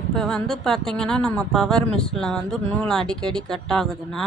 இப்போ வந்து பார்த்திங்கன்னா நம்ம பவர் மிஷினில் வந்து நூல் அடிக்கடி கட் ஆகுதுன்னா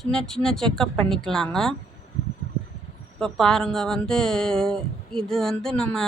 சின்ன சின்ன செக்கப் பண்ணிக்கலாங்க. இப்போ பாருங்கள், வந்து இது வந்து நம்ம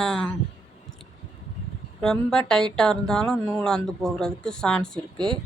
ரொம்ப டைட்டாக இருந்தாலும் நூல் அந்து போகிறதுக்கு சான்ஸ் இருக்குது.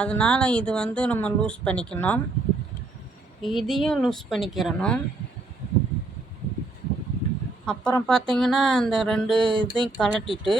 அதனால் இது வந்து நம்ம லூஸ் பண்ணிக்கணும். இதையும் லூஸ் பண்ணிக்கிறணும். அப்புறம் பார்த்திங்கன்னா இந்த 2 இதையும் கழட்டிட்டு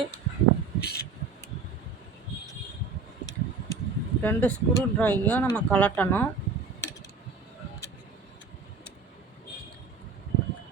2 ஸ்க்ரூ ட்ரைவையும் நம்ம கழட்டணும்.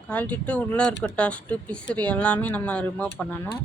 கழட்டிட்டு உள்ளே இருக்க டஸ்ட்டு பிசுறு எல்லாமே நம்ம ரிமூவ் பண்ணணும்.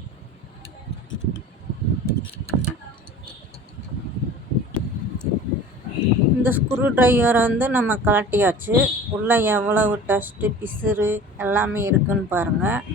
இந்த ஸ்க்ரூ ட்ரைவரை வந்து நம்ம கழட்டியாச்சு. உள்ளே எவ்வளவு டஸ்ட்டு பிசுறு எல்லாமே இருக்குன்னு பாருங்கள்.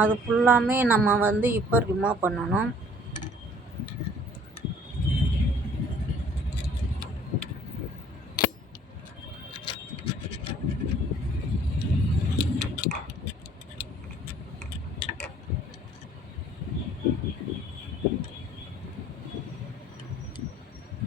அது ஃபுல்லாமே நம்ம வந்து இப்போ ரிமூவ் பண்ணணும்.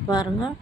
பாருங்கள்,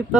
இப்போ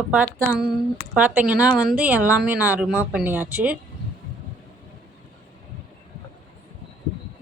பார்த்தீங்கன்னா வந்து எல்லாமே நான் ரிமூவ் பண்ணியாச்சு.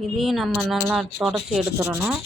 இதையும் நம்ம நல்லா தொடச்சி எடுத்துடணும்.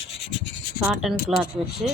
காட்டன் கிளாத் வச்சு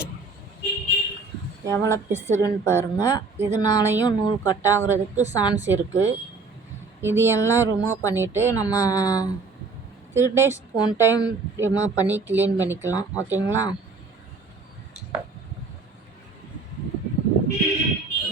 எவ்வளோ பிசுறுன்னு பாருங்கள். இதனாலையும் நூல் கட் ஆகுறதுக்கு சான்ஸ் இருக்குது. இது எல்லாம் ரிமூவ் பண்ணிவிட்டு நம்ம 3 டேஸ்க்கு 1 டைம் ரிமூவ் பண்ணி க்ளீன் பண்ணிக்கலாம். ஓகேங்களா?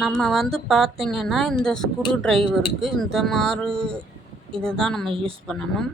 நம்ம வந்து பார்த்திங்கன்னா இந்த ஸ்க்ரூ ட்ரைவருக்கு இந்த மாதிரி இதுதான் நம்ம யூஸ் பண்ணணும்.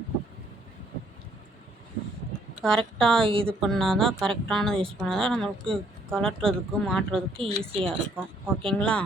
கரெக்டாக இது பண்ணால் தான், கரெக்டானது யூஸ் பண்ணால் தான் நம்மளுக்கு கலட்டுறதுக்கு மாட்டுறதுக்கு ஈஸியாக இருக்கும். ஓகேங்களா?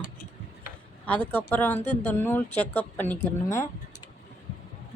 அதுக்கப்புறம் வந்து இந்த நூல் செக்கப் பண்ணிக்கணுங்க.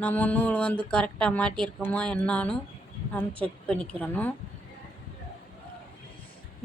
நம்ம நூல் வந்து கரெக்டாக மாட்டியிருக்கோமா என்னான்னு நம்ம செக் பண்ணிக்கிறணும்.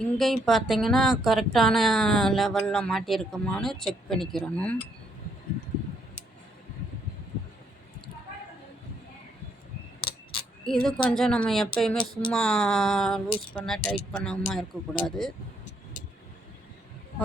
இங்கேயும் பார்த்திங்கன்னா கரெக்டான லெவலில் மாட்டியிருக்குமான்னு செக் பண்ணிக்கிறணும். இது கொஞ்சம் நம்ம எப்பயுமே சும்மா லூஸ் பண்ண டைட் பண்ணாமல் இருக்கக்கூடாது.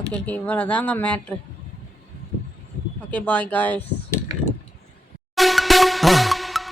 ஓகே, இவ்வளோ தாங்க மேட்ரு. Okay, bye guys.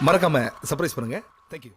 மறக்காம சர்ப்ரைஸ் பண்ணுங்க. தேங்க்யூ.